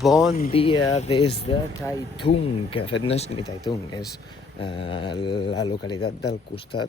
Bon dia des de Taitung, que de fet no és ni Taitung, és la localitat del costat,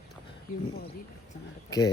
que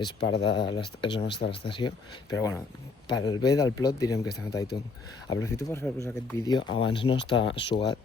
és part de és on està l'estació, però bueno, pel bé del plot direm que estem a Taitung. Aprofito per fer-vos aquest vídeo abans no està suat.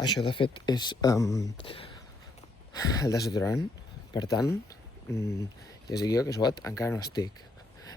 Això de fet és el desodorant, per tant, ja us dic jo que suat encara no estic.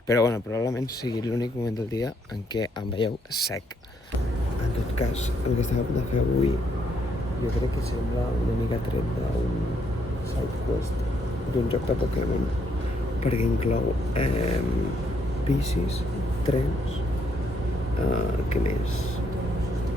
Però bueno, probablement sigui l'únic moment del dia en què em veieu sec. En tot cas, el que estem a punt de fer avui jo crec que sembla una mica tret d'un side quest d'un joc de Pokémon, perquè inclou bicis, trens, què més?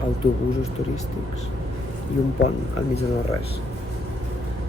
Autobusos turístics i un pont al mig de no res.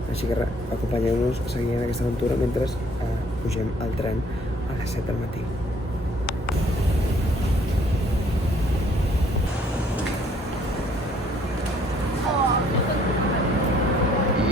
Així que res, acompanyeu-nos a seguir en aquesta aventura mentre pugem al tren a les 7 del matí.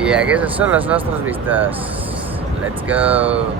I aquestes són les nostres vistes. Let's go!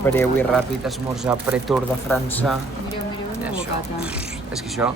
Faré avui ràpid esmorzar pre-Tour de França. Mireu una bocata. És que això,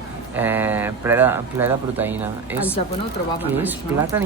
ple de proteïna. Al Japó no ho trobaven, que és plàtan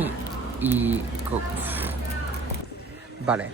i... Vale,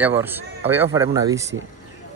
llavors, avui farem una bici,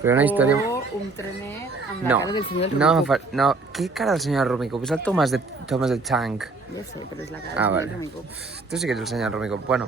però una història... O un trenet amb la cara del senyor del Rumico. No, què cara del senyor Rumico? És el Thomas de Tank. Ja sé, però és la cara del senyor Rumico. Tu sí que ets el senyor Rumico. Bueno,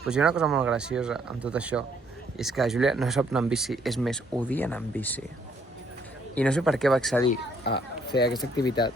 doncs hi ha una cosa molt graciosa amb tot això, i és que la Júlia no sap anar amb bici, és més, odia anar amb bici. I no sé per què va accedir a fer aquesta activitat.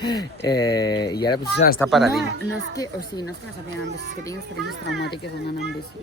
I ara potser se n'està paradint. No és que, o sigui, no és que no sàpiga anar amb bici, és que tinc experiències traumàtiques anant amb bici.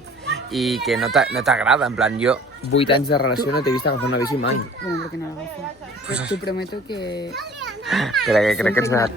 I que no t'agrada, en plan, jo 8 anys de relació no t'he vist agafar una bici mai. Bueno, perquè no l'agafo. Però t'ho prometo que... Espera, que crec que ens ha...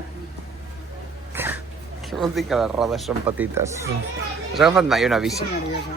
Què vol dir que les rodes són petites? Has agafat mai una bici? Estic nerviosa.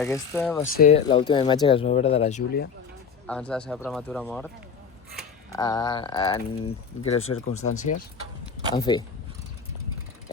Aquesta va ser l'última imatge que es va veure de la Júlia abans de la seva prematura mort, en greus circumstàncies. En fi,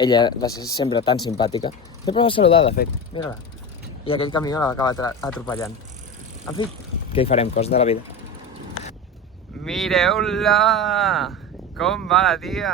ella va ser sempre tan simpàtica. Sempre va saludar, de fet, mira-la. I aquell camió la va acabar atropellant. En fi, què hi farem, cos de la vida. Mireu-la! Com va la tia?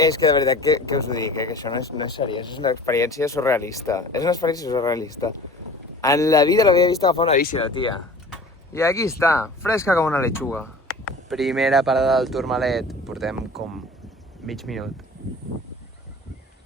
És que de veritat, què us ho dic, que això no és seriós, és una experiència surrealista. És una experiència surrealista. En la vida l'havia vist agafar una bici, la tia. I aquí està, fresca com una lechuga. Primera parada del Tourmalet. Portem com mig minut.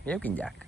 Mireu quin llac.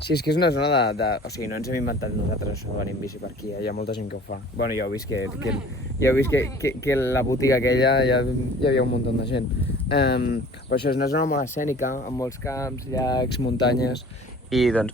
Sí, és que és una zona o sigui, no ens hem inventat nosaltres això de venir amb bici per aquí, hi ha molta gent que ho fa. Bueno, ja heu vist que la botiga aquella ja hi havia un munt de gent. Però això és una zona molt escènica, amb molts camps, llacs, muntanyes, i doncs...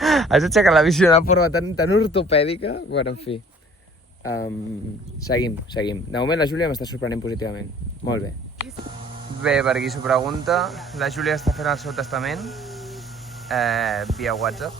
Has aixecat la bici d'una forma tan ortopèdica, bueno, en fi. Seguim. De moment la Júlia m'està sorprenent positivament. Molt bé. Bé, per qui s'ho pregunta, la Júlia està fent el seu testament via WhatsApp.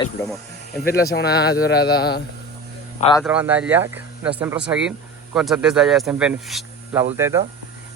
És broma. Hem fet la segona aturada a l'altra banda del llac, l'estem resseguint. Quan des d'allà estem fent la volteta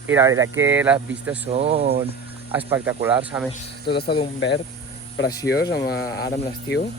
i la veritat que les vistes són espectaculars. A més, tot està d'un verd preciós, ara amb l'estiu.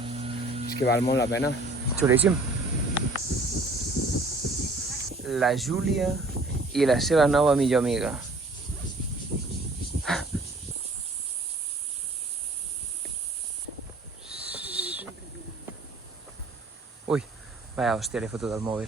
És que val molt la pena. Xulíssim. La Júlia i la seva nova millor amiga. Ui, vaya hòstia, li he fotut el mòbil.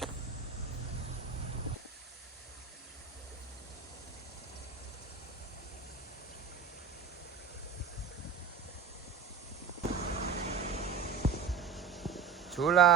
Xula!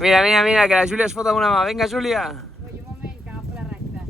Mira, que la Júlia es fot amb una mà. Vinga, Júlia! Ui, un moment, que agafo la recta.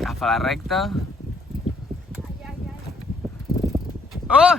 Agafa la recta. Ai.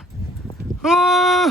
Oh!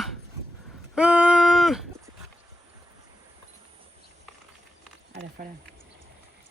Ara farà.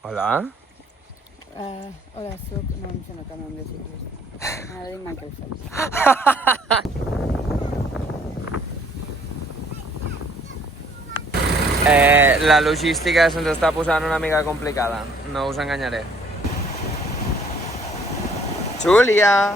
Hola? Hola, soc... No, em sembla que no em de ciclista. Ara dic Michael Phelps. La logística se'ns està posant una mica complicada, no us enganyaré. Júlia!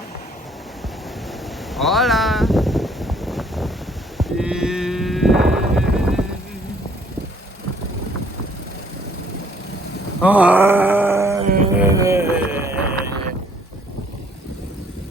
Hola!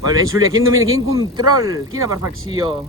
Molt bé, Júlia, quin domini, quin control, quina perfecció!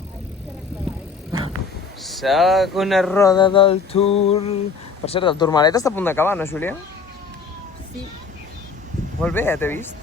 Segona roda del Tour... Per cert, el Tourmalet està a punt d'acabar, no, Júlia? Sí, Molt bé, t'he vist.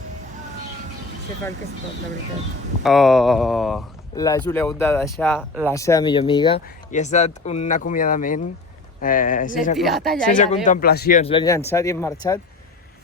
se fa el que es pot, la veritat. Oh, la Júlia ha hagut de deixar la seva millor amiga i ha estat un acomiadament tirat allà, sense ja, contemplacions. L'hem llançat i hem marxat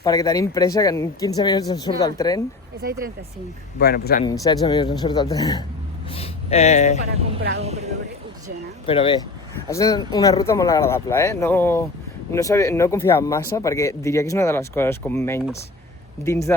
perquè tenim pressa que en 15 minuts ens surt el tren. És ahí 35. Bueno, doncs en 16 minuts ens surt el tren. Per a comprar alguna cosa per beure urgent, eh? Però bé, ha estat una ruta molt agradable, eh? No confiava massa perquè diria que és una de les coses com menys dins de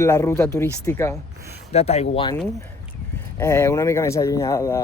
la ruta turística de Taiwan, una mica més allunyada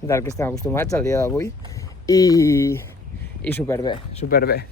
del que estem acostumats al dia d'avui i superbé,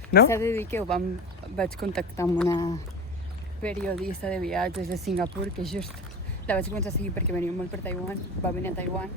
no? S'ha de dir que vaig contactar amb una periodista de viatges de Singapur que just la vaig començar a seguir perquè venia molt per Taiwan, va venir a Taiwan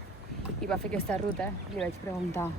i va fer aquesta ruta. Li vaig preguntar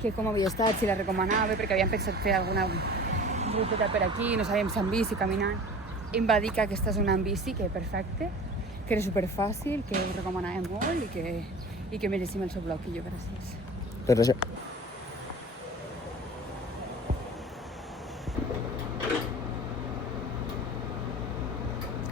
que com havia estat, si la recomanava, perquè havíem pensat fer alguna ruteta per aquí, no sabíem si en bici, caminant. I em va dir que aquesta zona en bici, que perfecte, que era superfàcil, que ho recomanava molt i que mereixíem el seu blog. I jo, gràcies. Gràcies.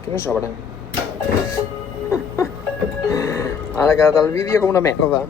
Que no sobra. Ara ha quedat el vídeo com una merda.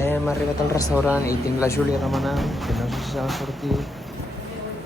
Hem arribat al restaurant i tinc la Júlia demanant que no sé si s'ha de sortir.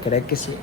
Crec que sí.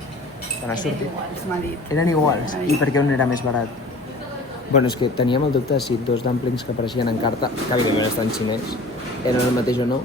Quan ha sortit. Iguals, m'ha dit. Eren iguals. I per què un era més barat? Bueno, és que teníem el dubte de si dos dumplings que apareixien en carta, que evidentment estan xinès, eren el mateix o no.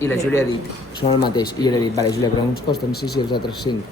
I la Júlia ha dit, són el mateix. I jo li he dit, vale, Júlia, però uns costen 6 i els altres 5.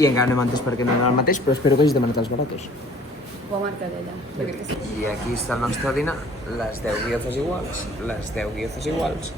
I encara no hem entès per què no eren el mateix, però espero que hagis demanat els baratos. Ho ha marcat ella. Jo crec que sí. I aquí està el nostre dinar, les 10 guiozas iguals, les 10 guiozas iguals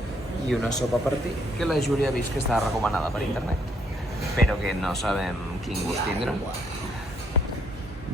i una sopa per ti que la Júlia ha vist que està recomanada per internet, però que no sabem quin gust tindrà.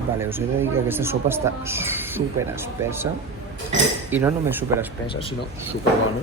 Vale, us he de dir que aquesta sopa està super espessa i no només super espessa, sinó super bona.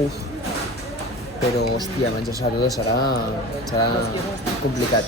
Uf, però hòstia, menjar-se tota serà complicat.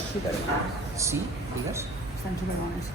Sí? Digues? Estan superbones.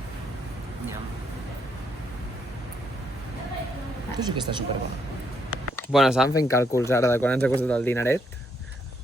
Tu sí que està superbona. Bueno, estàvem fent càlculs ara de quan ens ha costat el dinaret.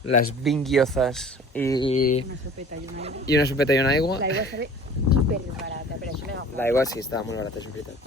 Les 20 guiozas i Una sopeta i una aigua. una sopeta i una aigua. L'aigua estava hiperbarata, per això l'he agafat. L'aigua sí, estava molt barata, és veritat.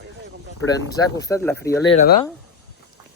Però ens ha costat la friolera de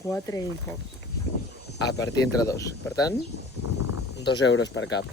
4 i poc. a partir entre dos. Per tant, 2 euros per cap.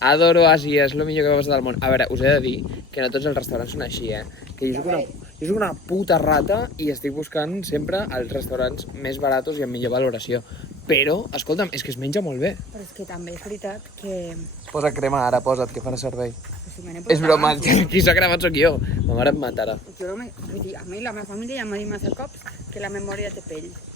Adoro Àsia, és el millor que m'ha passat al món. A veure, us he de dir que no tots els restaurants són així, Que jo soc una puta rata i estic buscant sempre els restaurants més baratos i amb millor valoració. Però, escolta'm, és que es menja molt bé. Però és que també és veritat que... Posa crema ara, posa't, que farà servei. Si me n'he És posat broma, abans, qui s'ha cremat sóc jo. Ma mare em matarà. Jo no me... Vull dir, a mi la meva família ja m'ha dit massa cops que la memòria té pell.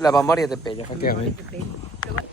La memòria té pell, La efectivament. memòria té pell. Però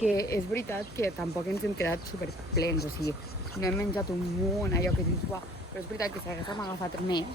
que és veritat que tampoc ens hem quedat superplens, o sigui, no hem menjat un munt, allò que dius, uah, però és veritat que si haguéssim agafat més,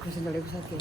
doncs ens hauria costat, què?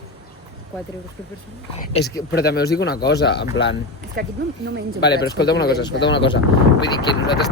4 euros per persona? Però també us dic una cosa, en plan... És que aquí no menjo. Vale, però escolta'm una cosa. Vull dir que nosaltres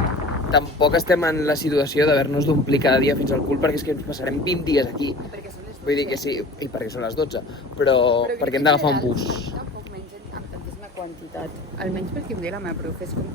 tampoc estem en la situació d'haver-nos d'omplir cada dia fins al cul perquè és que ens passarem 20 dies aquí. Perquè són les 12. Vull dir que sí, i perquè són les 12, però perquè hem d'agafar un bus. Tampoc mengen amb tantíssima quantitat. Almenys perquè em deia la meva profe, és com...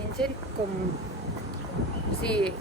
Mengen com... O sigui,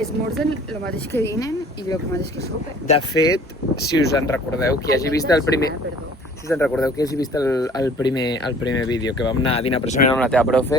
esmorzen el mateix que dinen i el mateix que sopen. De fet, si us en recordeu, qui hagi vist el primer... Perdó. Si us en recordeu que hagi vist el primer vídeo, que vam anar a dinar precisament amb la teva profe,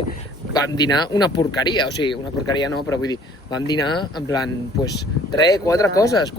vam dinar una porqueria, o sigui, una porqueria no, però vull dir, vam dinar en plan, pues, 4 coses,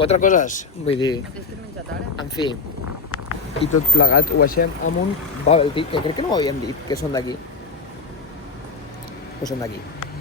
vull dir, És que he menjat ara. en fi, i tot plegat ho baixem amb un bubble tea, que crec que no ho havíem dit, que són d'aquí. O són d'aquí.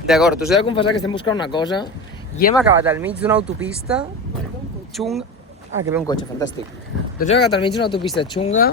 D'acord, us he de confessar que estem buscant una cosa i hem acabat al mig d'una autopista xunga... Ah, que ve un cotxe, fantàstic. Doncs hem acabat al mig d'una autopista xunga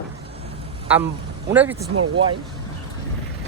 amb unes vistes molt guais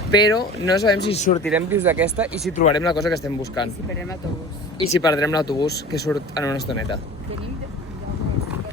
però no sabem si sortirem vius d'aquesta i si trobarem la cosa que estem buscant. Si perdem l'autobús. I si perdrem l'autobús, que surt en una estoneta.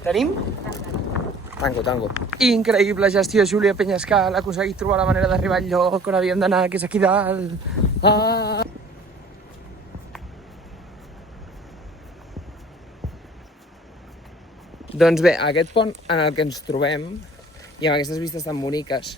Tenim? Tango. Increïble gestió, Júlia Penyascal, ha aconseguit trobar la manera d'arribar al lloc on havíem d'anar, que és aquí dalt. Ah! Doncs bé, aquest pont en el que ens trobem, i amb aquestes vistes tan boniques,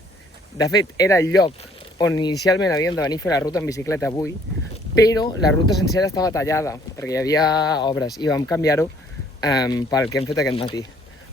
de fet, era el lloc on inicialment havíem de venir a fer la ruta en bicicleta avui, però la ruta sencera estava tallada, perquè hi havia obres, i vam canviar-ho pel que hem fet aquest matí.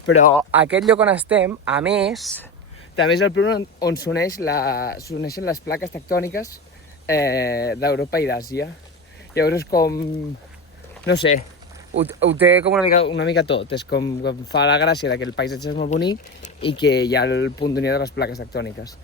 Però aquest lloc on estem, a més, també és el punt on s'uneixen les plaques tectòniques d'Europa i d'Àsia. Llavors és com, no sé, ho té com una mica tot. És com fa la gràcia que el paisatge és molt bonic i que hi ha el punt d'unió de les plaques tectòniques.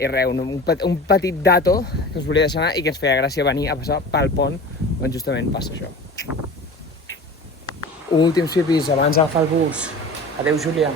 I res, un petit dato que us volia deixar anar i que ens feia gràcia venir a passar pel pont on justament passa això. Últims fipis abans d'agafar el bus. Adéu, Júlia.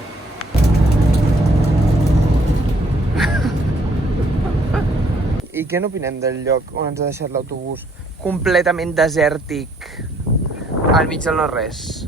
I què n'opinem del lloc on ens ha deixat l'autobús? Completament desèrtic, al mig del no-res.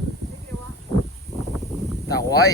Està guai,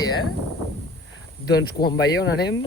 Doncs quan veieu on anem,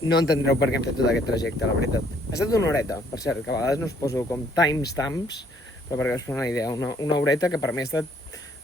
no entendreu per què hem fet tot aquest trajecte, la veritat. Ha estat una horeta, per cert, que a vegades no us poso com timestamps, però perquè us fa una idea, una horeta que per mi ha estat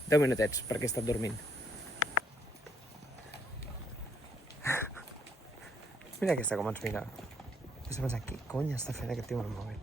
10 minutets, perquè he estat dormint. Mira aquesta com ens mira. Has de pensar, què cony està fent aquest tio amb el mòbil?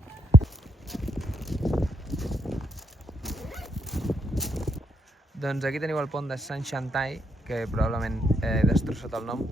Doncs aquí teniu el pont de Sant Xantai, que probablement he destrossat el nom,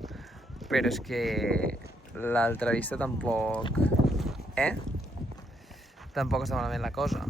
però és que l'altra vista tampoc... Tampoc està malament la cosa.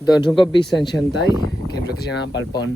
Doncs un cop vist Sant Xantai, que nosaltres ja anàvem pel pont,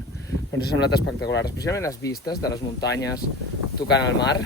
ens ha semblat espectacular, especialment les vistes de les muntanyes tocant el mar.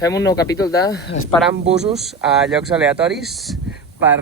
Fem un nou capítol d'esperant busos a llocs aleatoris per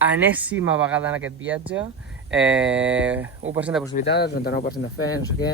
enèsima vegada en aquest viatge. 1% de possibilitats, 99% de fe, no sé què.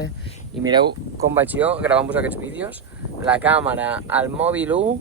I mireu com vaig jo gravant-vos aquests vídeos. La càmera, el mòbil 1,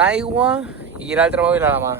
l'aigua i l'altre mòbil a la mà.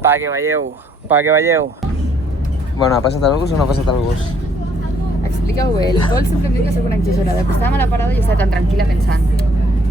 Perquè veieu. Bueno, ha passat el bus o no ha passat el bus? Explica-ho bé, el Pol sempre em diu que soc una exagerada, però estàvem a la parada i estava tan tranquil·la pensant.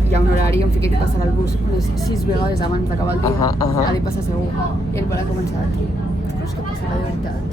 Hi ha un horari on fiqué que passarà el bus unes 6 vegades abans d'acabar el dia, ha de passar segur. I el Pol ha començat. Creus que passarà de veritat?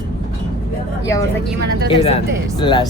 Llavors aquí m'han entrat els dubtes. Eren les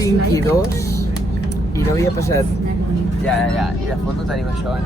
5:02 i no havia passat... Ja, i de fons no tenim això,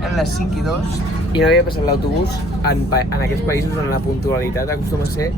Eren les 5:02 i no havia passat l'autobús en aquests països on la puntualitat acostuma a ser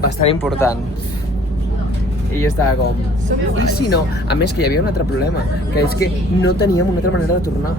bastant important. I jo estava com... I si no? A més que hi havia un altre problema, que és que no teníem una altra manera de tornar.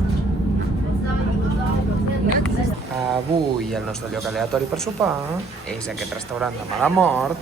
Avui el nostre lloc aleatori per sopar és aquest restaurant de mala mort,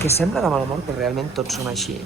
que sembla de mala mort, però realment tots són així.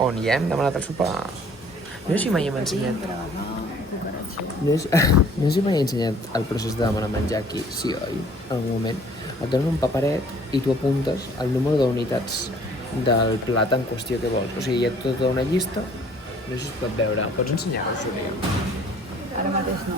On hi hem demanat el sopar. No sé si mai hem ensenyat... No sé si mai he ensenyat el procés de demanar menjar aquí, sí, oi? En algun moment. Et donen un paperet i tu apuntes el número d'unitats del plat en qüestió que vols. O sigui, hi ha tota una llista, no sé si es pot veure. Pots ensenyar-ho, Júlia? Ara mateix no.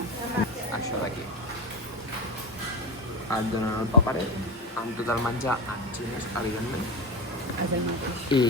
Això d'aquí. Et donen el paperet amb tot el menjar en xinès, evidentment. És el mateix. I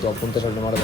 tu apuntes el número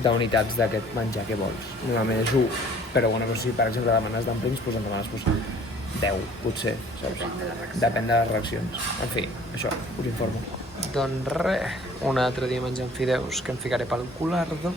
d'unitats d'aquest menjar que vols. Normalment és 1, però bueno, si per exemple demanes dumplings, doncs en demanes 10, potser, saps? Depèn de les reaccions. En fi, això, us informo. Doncs res, un altre dia menjant fideus que em ficaré pel culardo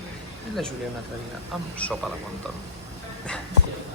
i la Júlia un altre dia amb sopa de wonton.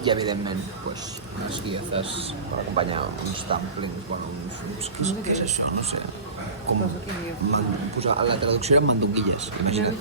I evidentment, doncs, unes guiazes per acompanyar uns dumplings, bueno, què és això? No sé. Com posar a la traducció eren mandonguilles, imagina't.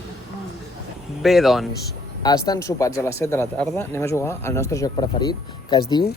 Bé, doncs, estan sopats a les 7 de la tarda, anem a jugar al nostre joc preferit, que es diu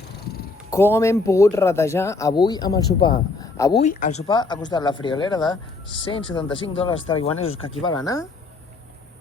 Com hem pogut ratejar avui amb el sopar. Avui el sopar ha costat la friolera de $175 taiwanesos, que equivalen a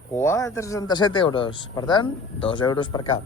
467 euros. Per tant, 2 euros per cap.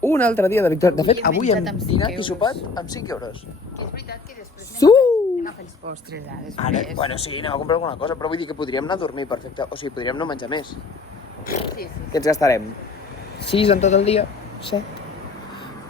Un altre dia de victòria. De fet, Avui avui hem hem menjat amb 5 dinat i euros. sopat amb 5 euros. Que és veritat que després Su! anem a fer els postres, després. Ara, bueno, sí, anem a comprar alguna cosa, però vull dir que podríem anar a dormir, perfecte. O sigui, podríem no menjar més. Sí. Què ens gastarem? 6 en tot el dia? 7?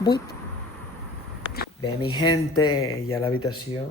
8? Bé, mi gente, i a l'habitació...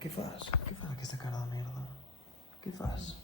què fas? Què fas aquesta cara de merda? Què fas?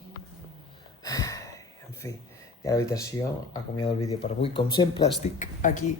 En fi, i a l'habitació acomiado el vídeo per avui. Com sempre, estic aquí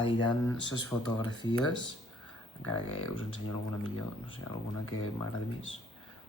editant les fotografies, encara que us ensenyo alguna millor, no sé, alguna que m'agrada més.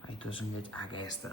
Ai, tot és un lleig. Aquesta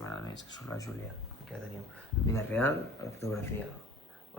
m'agrada més, que surt la Júlia. Aquí la teniu. Vida real, a la fotografia.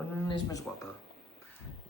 On és més guapa?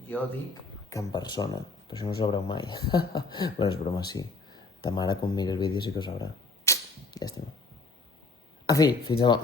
Jo dic que en persona, però això no ho sabreu mai. Bueno, és broma, sí. Ta mare, quan miri el vídeo, sí que ho sabrà. Ja estem. En fi, fins demà.